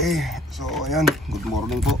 Okay, so ayan, good morning po.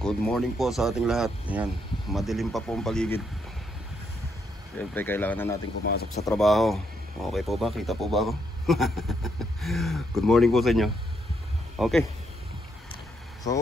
Good morning po sa ating lahat. Ayan, madilim pa po ang paligid. Siyempre kailangan na natin pumasok sa trabaho. Okay po ba? Kita po ba ako? Good morning po sa inyo. Okay, so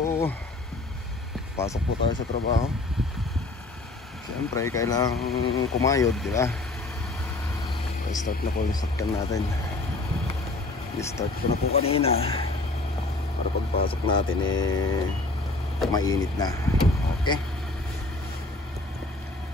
pasok po tayo sa trabaho. Siyempre kailangan kumayod, di ba? Start na po yung sakyan natin. I-start ko na po kanina para pagpasok natin mainit na. Okay,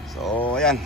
so ayan,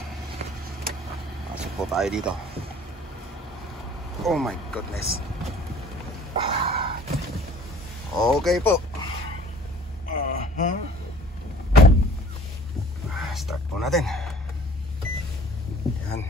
pasok po tayo dito. Oh my goodness. Okay po. Start po natin. Ayan.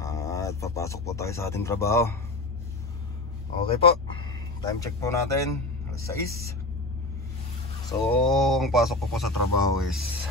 At papasok po tayo sa ating trabaho. Okay po, time check po natin, alas 6. So ang pasok ko po sa trabaho is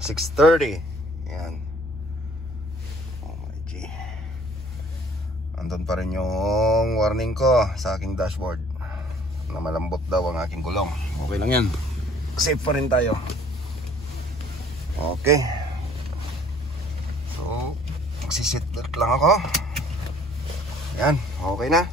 6:30. Ayan. Oh my G, andun pa rin yung warning ko sa aking dashboard na malambot daw ang aking gulong. Okay lang yan, safe pa rin tayo. Okay, so magsiseatbelt lang ako. Ayan, okay na.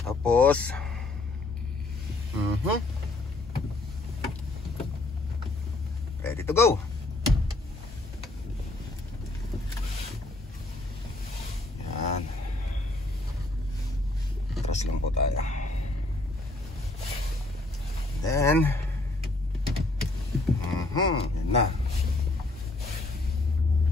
Tapos ready to go. Ayan, atras lang po tayo. Then yan na.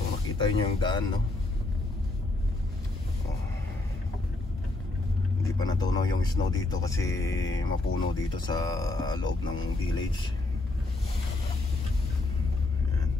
So makita nyo yung daan, no? Hindi pa natunaw yung snow dito kasi mapuno dito sa loob ng village. Ayan.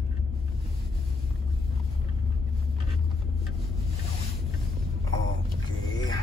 Okay,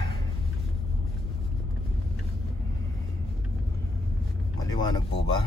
maliwanag po ba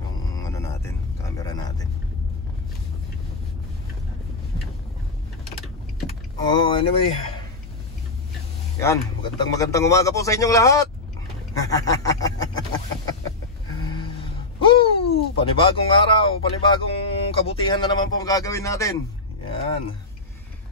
yung ano natin, camera natin? Oh, anyway, yan, magandang umaga po sa inyong lahat. Woo! Panibagong araw, panibagong kabutihan na naman po ang gagawin natin. Yan,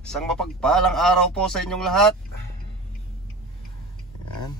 isang mapagpalang araw po sa inyong lahat. Yan,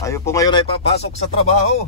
tayo po ngayon ay papasok sa trabaho.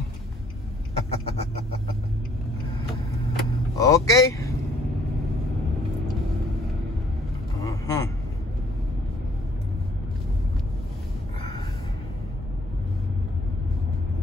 Okay.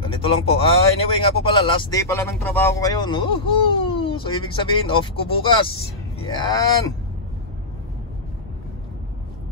Ganito lang po. Anyway nga po pala, last day pala ng trabaho ko ngayon. Woohoo! So ibig sabihin, off ko bukas. Yan,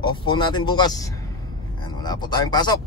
off po natin bukas. Yan, wala po tayong pasok.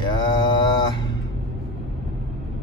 Kaya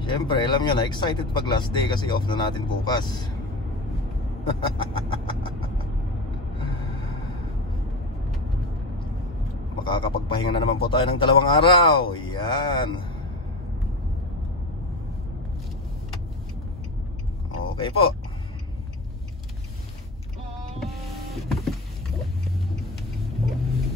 syempre, alam nyo na, excited pag last day kasi off na natin bukas. Makakapagpahinga na naman po tayo ng 2 araw. Yan. Okay po.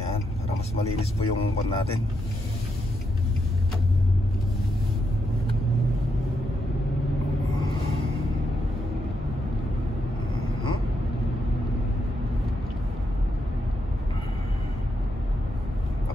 Yan, para mas malinis po yung pan natin.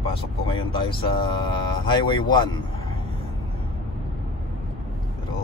Pasok po ngayon tayo sa Highway 1. Pero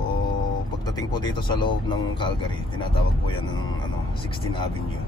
pagdating po dito sa loob ng Calgary, tinatawag po yan ng 16th Avenue.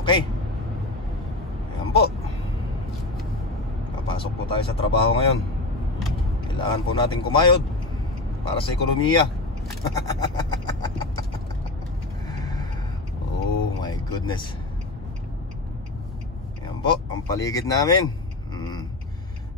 Okay, yan po, papasok po tayo sa trabaho ngayon. Kailangan po natin kumayod para sa ekonomiya. Oh my goodness. Yan po ang paligid namin.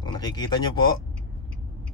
Kung nakikita nyo po,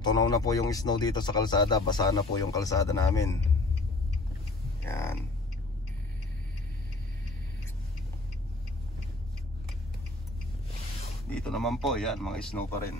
tunaw na po yung snow dito sa kalsada. Basa na po yung kalsada namin. Yan. Dito naman po, yan, mga snow pa rin.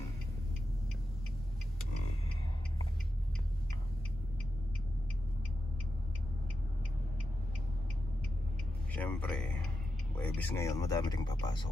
Siyempre, Huwebes ngayon, madami ring papasok.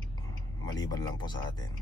Maliban lang po sa atin.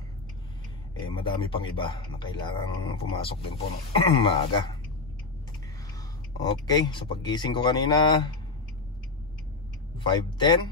Madami pang iba na kailangang pumasok din po maaga. Okay, so paggising ko kanina 5:10,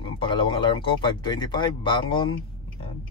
yung pangalawang alarm ko 5:25, bangon. Yan.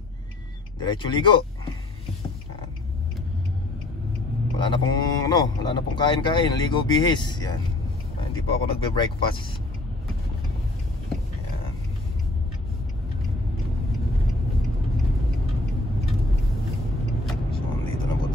Diretso ligo. Yan. Wala na pong kain-kain, ligo bihis. Yan. Hindi po ako nagbe-breakfast.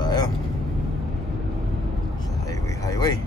Tayo sa highway.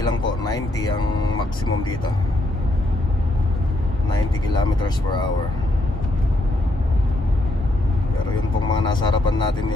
Lang po, 90 ang maximum dito. 90 kilometers per hour. Pero yun pong mga nasa harapan natin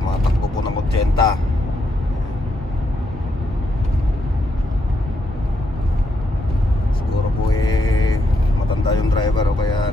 tumatakbo po ng 80. Siguro po matanda yung driver o kaya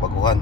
baguhan.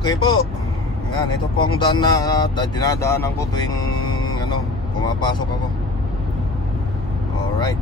Okay po. Yan, ito po ang daan na dinadaanan ko tuwing pumapasok ako. Alright.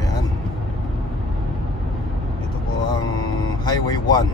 Yan. Ito po ang Highway 1.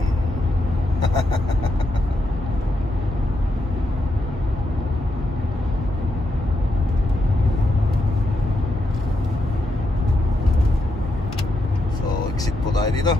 Exit po tayo dito.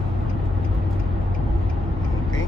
Okay.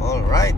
All right.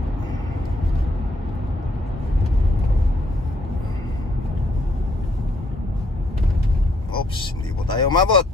Oops, hindi po tayo umabot.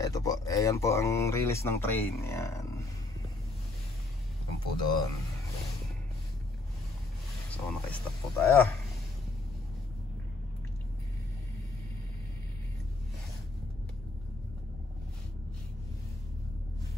Ito po, ayan po ang release ng train. Yan. Yan po doon. So naka-stop po tayo.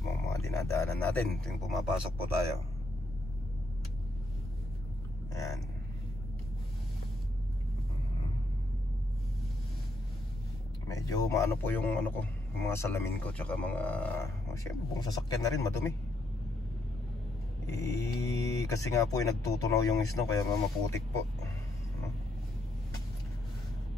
Ito mga dinadaanan natin tuwing pumapasok po tayo. Ayan. Medyo maano po yung ko, yung mga salamin ko, tsaka mga siyempre buong sasakyan na rin madumi. Kasi nga po nagtutunaw yung snow, kaya maputik po.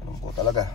Ganun po talaga.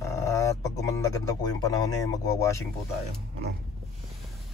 At pag gumanda po yung panahon magwa-washing po tayo.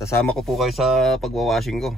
Sasama ko po kayo sa pagwa-washing ko.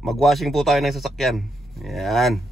Mag-washing po tayo ng sasakyan. Yan.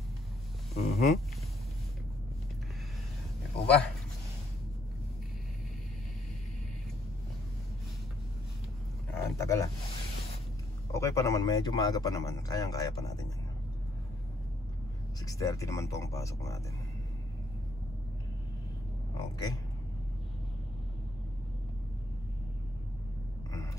O ba? Ang tagal Okay pa naman, medyo maaga pa naman. Kayang-kaya pa natin yan. 6:30 naman po ang pasok natin. Okay.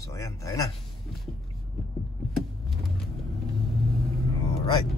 So ayan, tayo na. Alright.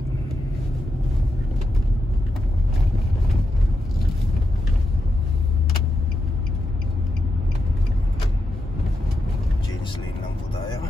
Change lane lang po tayo.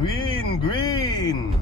Green, green.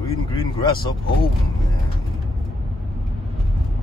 Green, green grass of home. Ayan.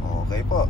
Okay po.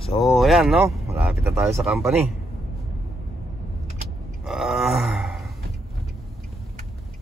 So, ayan, no? Malapit na tayo sa company.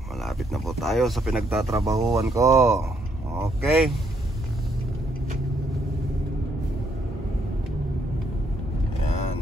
Malapit na po tayo sa pinagtatrabahuan ko. Okay. Ayan.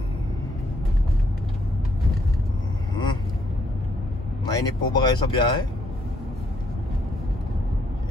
Mainip po ba kayo sa biyahe?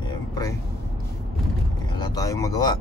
Siyempre. Wala tayong magawa.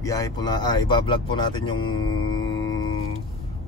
Biyahe po na, iba-vlog po natin yung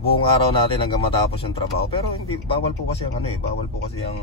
buong araw natin hanggang matapos yung trabaho. Pero hindi, bawal po kasi ang bawal po kasi ang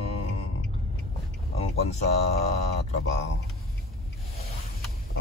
kwan sa trabaho.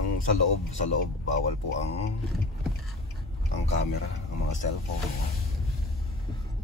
Ang sa loob bawal po ang camera, ang mga cellphone.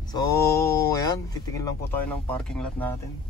So, ayan, titingin lang po tayo ng parking lot natin.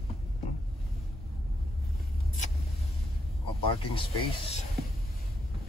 O parking space.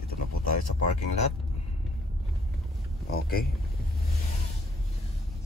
Dito na po tayo sa parking lot. Okay.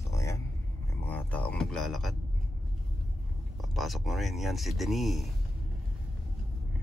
So ayan, may mga taong naglalakad. Papasok na rin. Yan si Denny.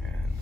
Ayan.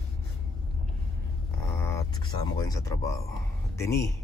At kasama ko yun sa trabaho, Denny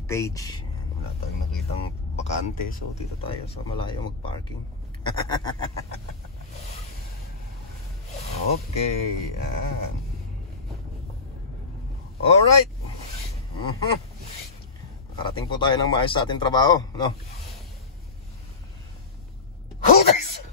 Page. Wala tayong nakitang bakante, so dito tayo sa malayo magparking. Okay. Yan. Alright. Nakarating po tayo ng maayos sa ating trabaho, no? Hold this!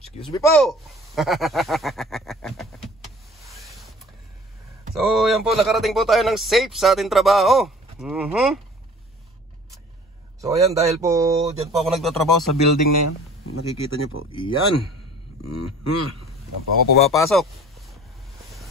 Excuse me po. So, yan po, nakarating po tayo ng safe sa ating trabaho. So, ayan, dahil po dyan po ako nagtatrabaho sa building na yan. Nakikita nyo po, yan. Yan po ako pumapasok.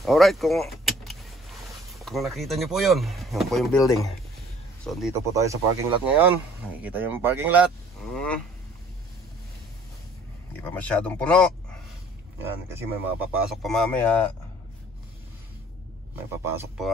Alright, kung nakita nyo po yun, yun po yung building. So dito po tayo sa parking lot ngayon. Nakikita yung parking lot. Hindi pa masyadong puno. Yan, kasi may mga papasok pa mamaya. May papasok pa,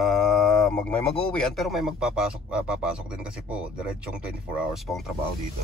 may mag-uwian, pero may papasok din kasi po diretsong 24 hours po ang trabaho dito.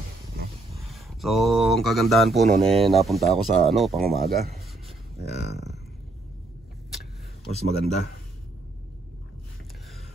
So ang kagandahan po nun, napunta ako sa pang-umaga. Kaya mas maganda.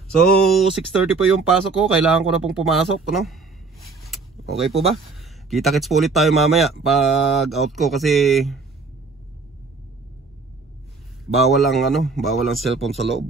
So 6:30 po yung pasok ko. Kailangan ko na pong pumasok, no? Okay po ba? Kita-kits po ulit tayo mamaya pag out ko, kasi bawal ang cellphone sa loob.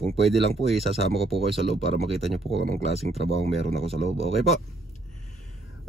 Kung pwede lang po, sasama ko po kayo sa loob para makita nyo po kung anong klaseng trabaho meron ako sa loob. Okay po?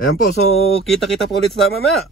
Ayan po, so kita-kita po ulit sa mamaya.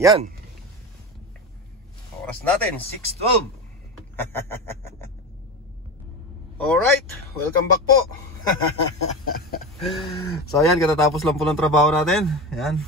Yan. Oras natin 6:12. Alright, welcome back po. So ayan, katatapos lang po ng trabaho natin. Ayan,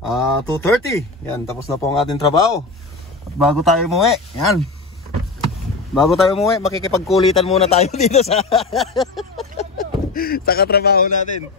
2:30. Yan, tapos na po ang ating trabaho. At bago tayo umuwi, yan, makikipagkulitan muna tayo dito sa sa katrabaho natin.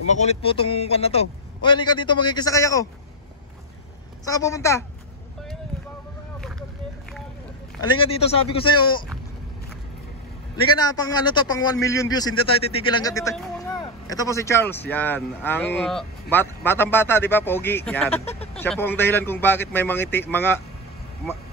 Makulit po tong kwan na to. O, halika dito, magkikisakay ako. Saan ka pupunta? Halika dito, sabi ko sa'yo. Halika na, pang pang 1 million views. Hindi tayo titigil hanggang dito. Ito po si Charles, yan. Ang batang-bata, di ba, pogi. Yan. Siya po ang dahilan kung bakit may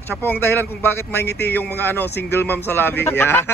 siya po ang dahilan kung bakit may ngiti yung mga single mom sa labi. Yan.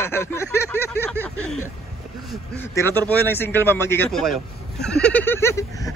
Tirador po yun ng single mom, mag-ingat po kayo.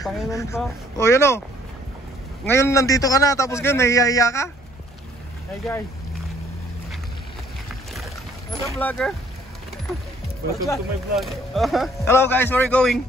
Panginoon pa. O yun o. Ngayon nandito ka na, tapos ngayon nahihiya ka. Hey guys. What's up, vlogger? Welcome to my vlog. Hello guys, where are you going?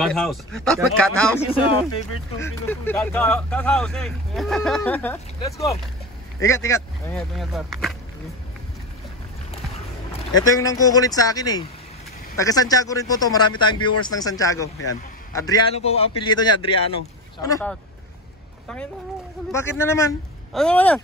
Cat house. Cat house. This is our favorite Filipino food. Cat house, hey. Let's go. Ingat. Ingat pa. Ito yung nangkukulit sa akin eh. Taga Santiago rin po to, marami tayong viewers ng Santiago. Yan. Adriano po ang apelyido niya, Adriano. Shout out. Tangin mo. Bakit na naman? Ano naman yan?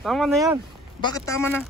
Tama na yan. Bakit tama na?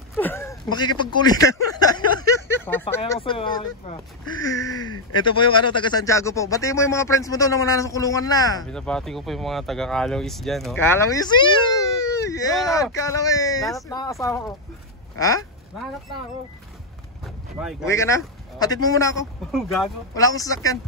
Makikipagkulitan na tayo. Sasakyan ko sa'yo. Ito po yung taga Santiago po. Bati mo yung mga friends mo doon na wala na sa kulungan na. Binabati ko po yung mga taga Calawis dyan, no? Calawis yun! Yeah, Calawis! Nahanap na kasama ko. Ha? Nahanap na ako. Bye, Uwi ka na? Hatid mo muna ako. Gago. Wala akong sasakyan.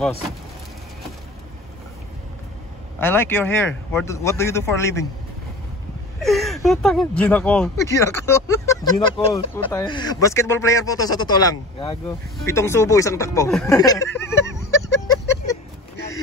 Boss. I like your hair. What do you do for a living? Gina Cole. Ginako. Gina Cole. Puta yan. Basketball player po to sa totoo lang. Gago. 7 subo, 1 takbo.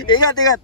Ingat.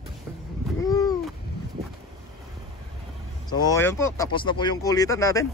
So, ayun po. Tapos na po yung kulitan natin.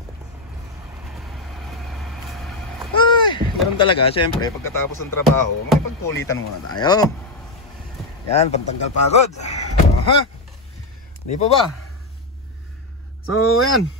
Ay, ganun talaga. Siyempre, pagkatapos ng trabaho, makipagkulitan muna tayo. Yan, pantanggal pagod. Aha. Di pa ba? So, yan.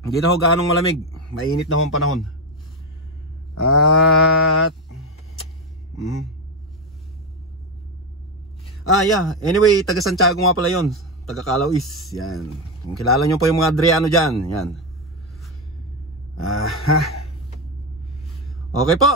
Hindi na ho gaanong malamig. Mainit na ho ang panahon. At yeah. Anyway, taga Santiago nga pala yun. Taga Calawis. Yan. Kung kilala nyo po yung mga Adriano dyan. Yan. Okay po.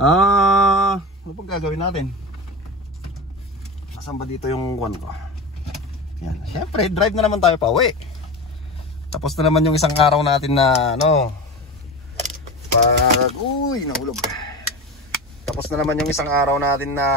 Ano pang gagawin natin? Nasaan ba dito yung kwan ko? Yan. Siyempre, drive na naman tayo pa uwi. Tapos na naman yung isang araw natin na uy, nahulog. Tapos na naman yung isang araw natin na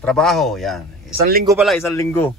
trabaho. Yan. 1 linggo pala, 1 linggo.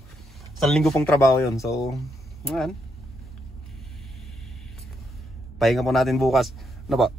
1 linggo pong trabaho yun. So, yan. Pahinga po natin bukas. Ano ba?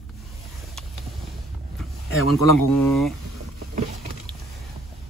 Ewan ko lang kung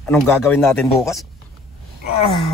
anong gagawin natin bukas.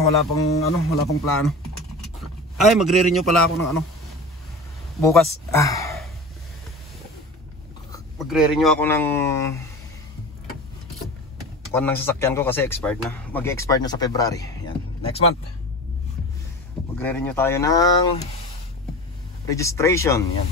Wala pang plano. Ay, magre-renew pala ako ng bukas. Magre-renew ako ng sasakyan ko kasi expired na. Mag-expire na sa February. Yan, next month. Magre-renew tayo ng registration. Yan.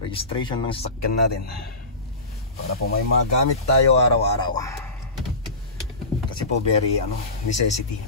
Registration ng sasakyan natin. Para po may magamit tayo araw-araw. Kasi po very necessity.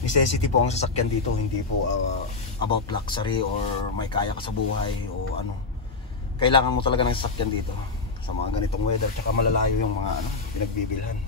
Necessity po ang sasakyan dito, hindi po about luxury or may kaya ka sa buhay o Kailangan mo talaga ng sasakyan dito sa mga ganitong weather, tsaka malalayo yung mga pinagbibilhan.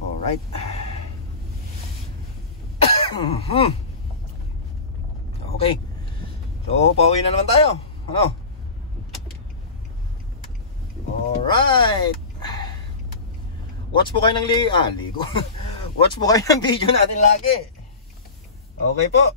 Alright. Okay. So, pauwi na naman tayo. Alright. Watch po kayo ng ligo. Watch po kayo ng video natin lagi. Okay po.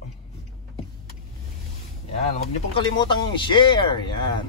Yan, huwag niyo pong kalimutang share. Yan.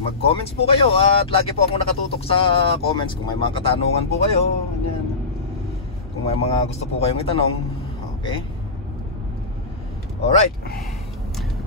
Mag-comments po kayo at lagi po ako nakatutok sa comments kung may mga katanungan po kayo. Yan. Kung may mga gusto po kayong itanong. Okay. Alright.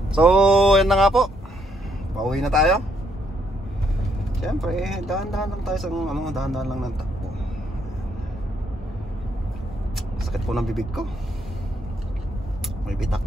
So, yan na nga po. Pauwi na tayo. Siyempre, dahan-dahan lang tayo sa dahan-dahan lang ng takbo. Sakit po ng bibig ko. May bitak.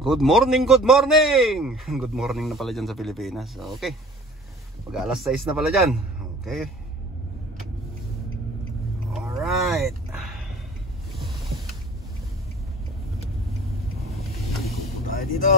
Good morning, good morning. Good morning na pala dyan sa Pilipinas. Okay. Mag-alas 6 na pala dyan. Okay. Alright. Tayo dito.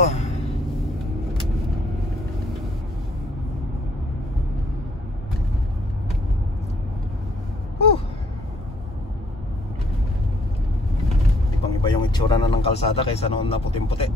Ibang-iba yung itsura na ng kalsada kaysa noon na puting-puti.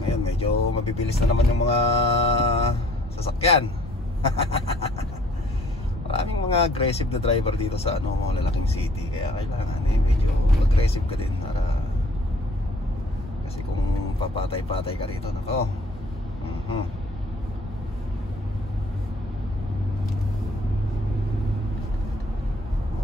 Ngayon medyo mabibilis na naman yung mga sasakyan. Maraming mga aggressive na driver dito sa malalaking city. Kaya kailangan medyo aggressive ka din para, kasi kung papatay-patay ka rito, nako.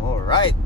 Alright.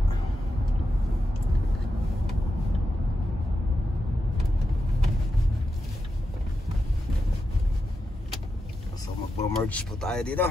So magpo-merge po tayo dito.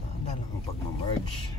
Tanda lang ang pag-merge.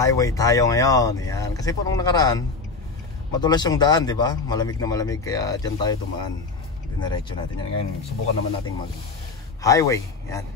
highway tayo ngayon. Yan. Kasi po nung nakaraan, madulas yung daan, di ba? Malamig na malamig, kaya dyan tayo dumaan. Dinerecho natin yan. Ngayon, subukan naman nating mag highway. Yan.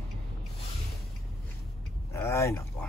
Ay, nako.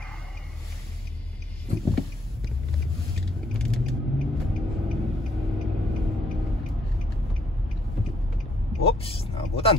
Oops, nakabutan.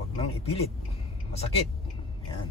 Huwag nang ipilit. Masakit. Yan.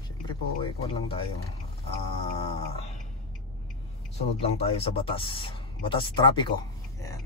Siyempre po, kuwan lang tayo. Sunod lang tayo sa batas. Batas trapiko. Yan.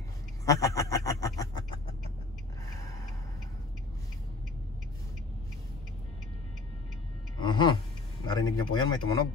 Narinig niyo po yan, may tumunog.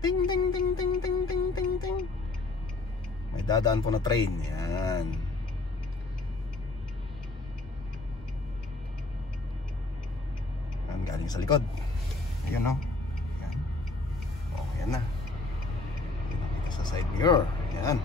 Ting ting ting ting ting ting ting ting. May dadaan po na train. Yan. Yan, galing sa likod. Ayun, no? Yan. Oh, yan na. Yan, nakita sa side mirror. Yan.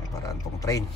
May paraan pong train.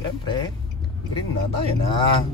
Siyempre, green na tayo na.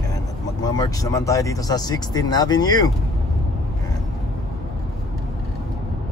Yan, at magmamerge naman tayo dito sa 16th Avenue. Yan.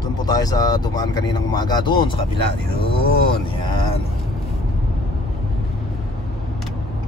Doon po tayo sa dumaan kaninang umaga, doon sa kabila, doon. Yan.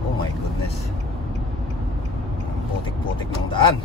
Oh my goodness. Putik-putik ng daan.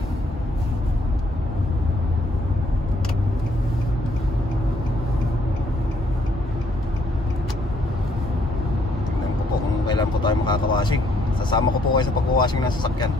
Tingnan ko po kung kailan po tayo makakawashing. Sasama ko po kayo sa pagwashing ng sasakyan.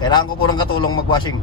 Kailangan ko po ng katulong magwashing.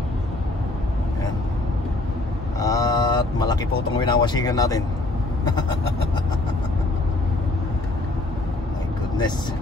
Yan. At malaki po itong winawashingan natin. My goodness.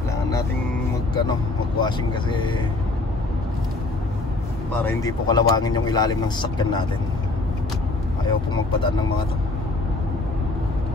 Kailangan nating magwashing kasi para hindi po kalawangin yung ilalim ng sasakyan natin. Ayaw po magpadaan ng mga to.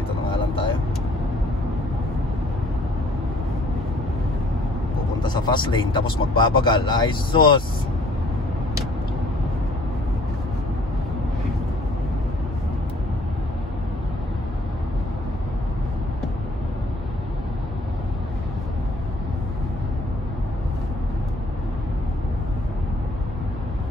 Dito na nga lang tayo. Pupunta sa fast lane tapos magbabagal. Ay sus!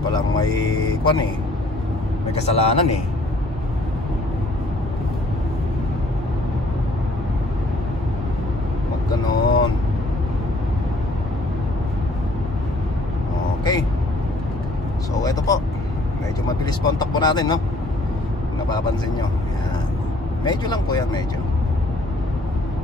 Palang may kwan eh, may kasalanan eh. Wag ganon. Okay. So eto po, medyo mabilis po ang takbo natin, no? Napapansin nyo. Yan. Medyo lang po yan, medyo.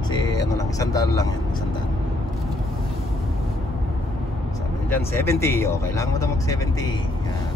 Kasi ano lang, 100 lang yan, 100. Diyan 70, okay lang mo daw mag 70. Yan.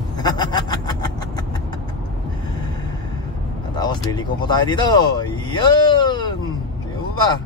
At tapos liliko po tayo dito. Yun. Ayun ba?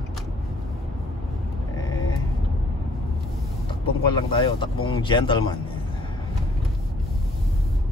Takbong kwan lang tayo, takbong gentleman.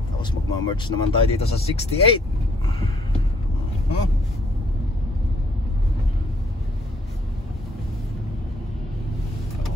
Tapos magmamerge naman tayo dito sa 68.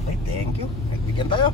Okay, thank you. Nagbigyan tayo.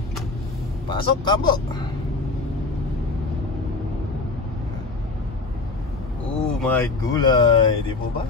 Pasok, kambo. Oh my gulay, di po ba?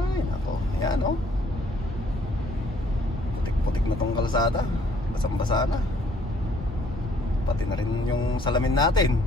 Ay, nako. Ayan, oh. Putik-putik na tong kalsada. Basang-basa na. Pati na rin yung salamin natin.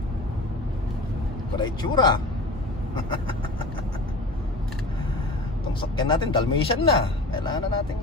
Wala itsura. Itong sakyan natin, Dalmatian na. Kailangan na natin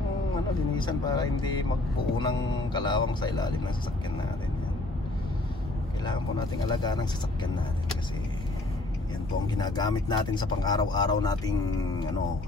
linisan para hindi magpuo ng kalawang sa ilalim ng sasakyan natin. Yan. Kailangan po nating alagaan ng sasakyan natin kasi yan po ang ginagamit natin sa pang-araw-araw nating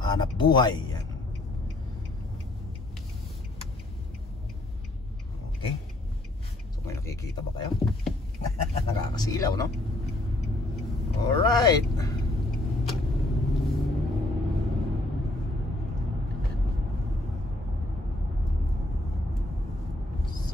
hanap buhay. Yan. Okay. So may nakikita ba kayo? Nakakasilaw, no? Alright.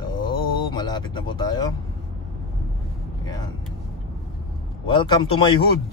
So, malapit na po tayo. Yan. Welcome to my hood.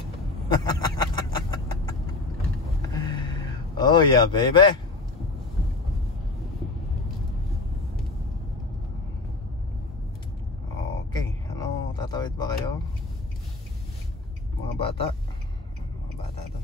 Oh yeah, baby. Okay, ano, tatawid ba kayo? Mga bata. Mga bata doon.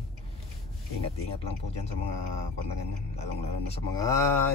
Ingat-ingat lang po dyan sa mga na ganyan. Lalong-lalo na sa mga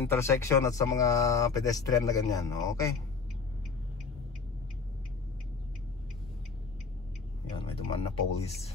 intersection at sa mga pedestrian na ganyan. Okay. Yan, may duman na police.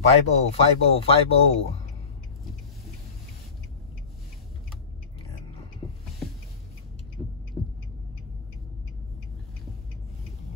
50, 50, 50. Yan.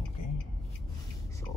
Okay. So,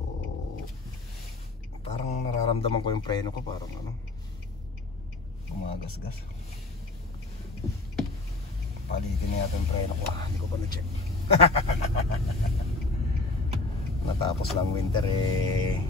parang nararamdaman ko yung preno ko. Parang ano, gumagasgas. Palitin na yata yung preno ko. Hindi ko pa na-check. Natapos lang winter eh.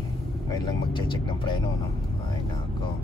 Ngayon lang mag-check ng preno, no? Ay nako.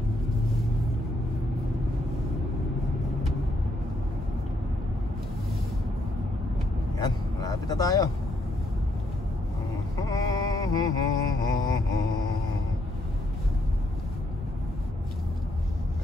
Yan, malapit na tayo.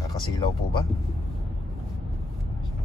Nakasilaw po ba?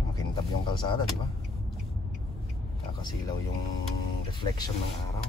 Makintab yung kalsada, di ba? Nakasilaw yung reflection ng araw.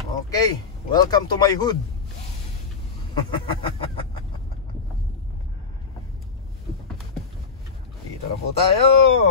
Okay, welcome to my hood. Dito na po tayo.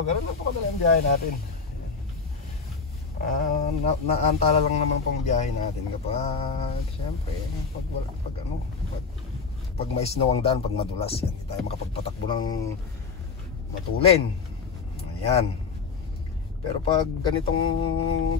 Ganun na po kadali ang biyahe natin. Naantala lang naman pong biyahe natin kapag siyempre pag may snow ang daan, pag madulas yan, hindi tayo makapagpatakbo ng matulin. Ayan. Pero pag ganitong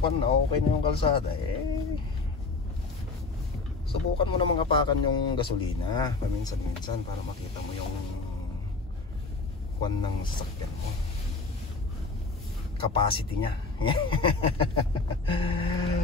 okay na yung kalsada, subukan mo namang apakan yung gasolina paminsan-minsan para makita mo yung ng sasakyan mo, capacity nya.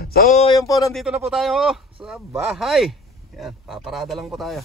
So yun po, nandito na po tayo sa bahay. Yan, paparada lang po tayo.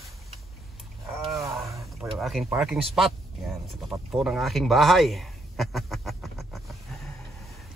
Ito po yung aking parking spot. Yan, sa tapat po ng aking bahay.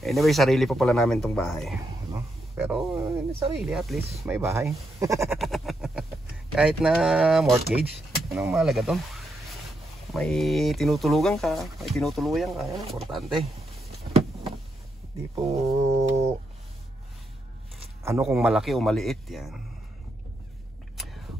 Anyway, sarili po pala namin tong bahay, no? Pero sarili, at least may bahay. Kahit na mortgage, anong mahalaga to? May tinutulugan ka, may tinutuluyan ka, yan, importante. Di po ano kung malaki o maliit, yan.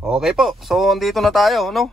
Okay po, so andito na tayo, no?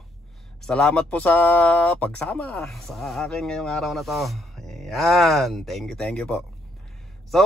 Salamat po sa pagsama sa akin ngayong araw na to. Ayan, thank you po. So,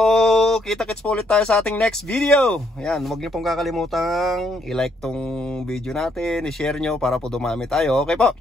kita-kits po ulit tayo sa ating next video. Ayan, huwag niyo pong kakalimutang i-like tong video natin, i-share nyo para po dumami tayo. Okay po.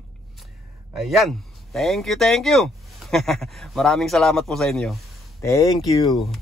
Ayan, thank you. Maraming salamat po sa inyo. Thank you.